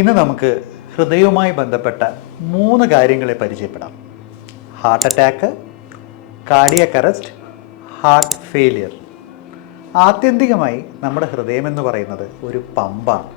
ഇന്ന് നമുക്ക് ഹൃദയവുമായി ബന്ധപ്പെട്ട 3 കാര്യങ്ങളെ പരിചയപ്പെടാം. Heart attack, cardiac arrest, heart failure. ആത്യന്തികമായി നമ്മുടെ ഹൃദയം എന്ന് പറയുന്നത് ഒരു പമ്പാണ്.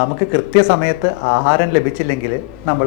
നമുക്ക് കൃത്യസമയത്ത് ആഹാരം ലഭിച്ചില്ലെങ്കിൽ നമ്മൾ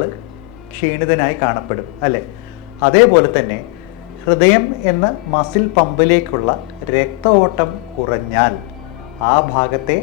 ക്ഷീണിതനായി കാണപ്പെടും, അല്ലേ? അതേപോലെ തന്നെ ഹൃദയം എന്ന മസിൽ പമ്പിലേക്കുള്ള രക്ത ഓട്ടം കുറഞ്ഞാൽ ആ ഭാഗത്തെ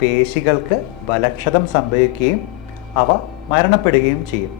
പേശികൾക്ക് ബലക്ഷതം സംഭവിക്കുകയും അവ മരണപ്പെടുകയും ചെയ്യും.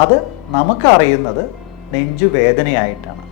അത് നമുക്കറിയുന്നത് നെഞ്ചുവേദനയായിട്ടാണ്.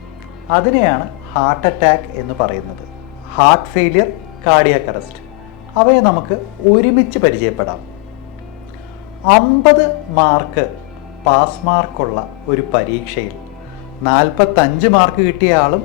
അതിനെയാണ് ഹാർട്ട് അറ്റാക്ക് എന്ന് പറയുന്നത്. ഹാർട്ട് ഫെയിലിയർ, കാർഡിയാക് അറസ്റ്റ്, അവയെ നമുക്ക് ഒരുമിച്ച് പരിചയപ്പെടാം. 50 മാർക്ക് പാസ് മാർക്കുള്ള ഒരു പരീക്ഷയിൽ 45 മാർക്ക് കിട്ടിയ ആളും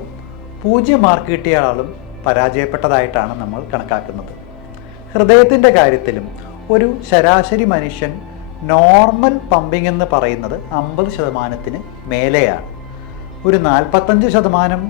0 മാർക്ക് കിട്ടിയ ആളും പരാജയപ്പെട്ടതായിട്ടാണ് നമ്മൾ കണക്കാക്കുന്നത്. ഹൃദയത്തിൻ്റെ കാര്യത്തിലും ഒരു ശരാശരി മനുഷ്യൻ നോർമൽ പമ്പിംഗ് എന്ന് പറയുന്നത് 50% മേലെയാണ്. ഒരു 45%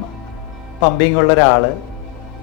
പമ്പിംഗ് ഉള്ള ഒരാൾ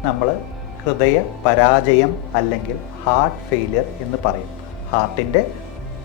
നമ്മൾ ഹൃദയ പരാജയം അല്ലെങ്കിൽ ഹാർട്ട് ഫെയിലിയർ എന്ന് പറയും. ഹാർട്ടിൻ്റെ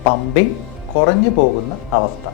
പമ്പിംഗ് കുറഞ്ഞു പോകുന്ന അവസ്ഥ.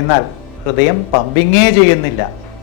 എന്നാൽ ഹൃദയം പമ്പിങ്ങേ ചെയ്യുന്നില്ല,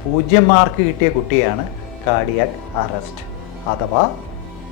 0 മാർക്ക് കിട്ടിയ കുട്ടിയാണ് കാർഡിയാക് അറസ്റ്റ് അഥവാ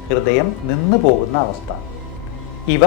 ഹൃദയം നിന്നു പോകുന്ന അവസ്ഥ. ഇവ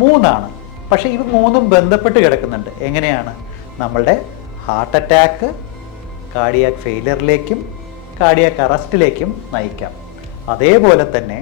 മൂന്നാണ്. പക്ഷേ ഇവ മൂന്നും ബന്ധപ്പെട്ട് കിടക്കുന്നുണ്ട്. എങ്ങനെയാണ്? നമ്മളുടെ ഹാർട്ട് അറ്റാക്ക് കാർഡിയാക് ഫെയിലിയറിലേക്കും കാർഡിയാക് അറസ്റ്റിലേക്കും നയിക്കാം. അതേപോലെ തന്നെ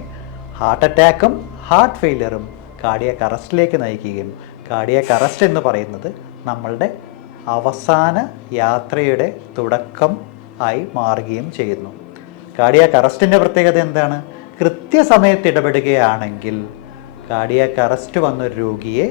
ഹാർട്ട് അറ്റാക്കും ഹാർട്ട് ഫെയിലിയറും കാർഡിയാക് അറസ്റ്റിലേക്ക് നയിക്കുകയും കാർഡിയാക് അറസ്റ്റ് എന്ന് പറയുന്നത് നമ്മളുടെ അവസാന യാത്രയുടെ തുടക്കം ആയി മാറുകയും ചെയ്യുന്നു. കാർഡിയാക് അറസ്റ്റിൻ്റെ പ്രത്യേകത എന്താണ്? കൃത്യസമയത്ത് ഇടപെടുകയാണെങ്കിൽ കാർഡിയാക് അറസ്റ്റ് വന്നൊരു രോഗിയെ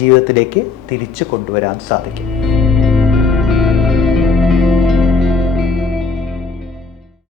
ജീവിതത്തിലേക്ക് തിരിച്ചു കൊണ്ടുവരാൻ സാധിക്കും.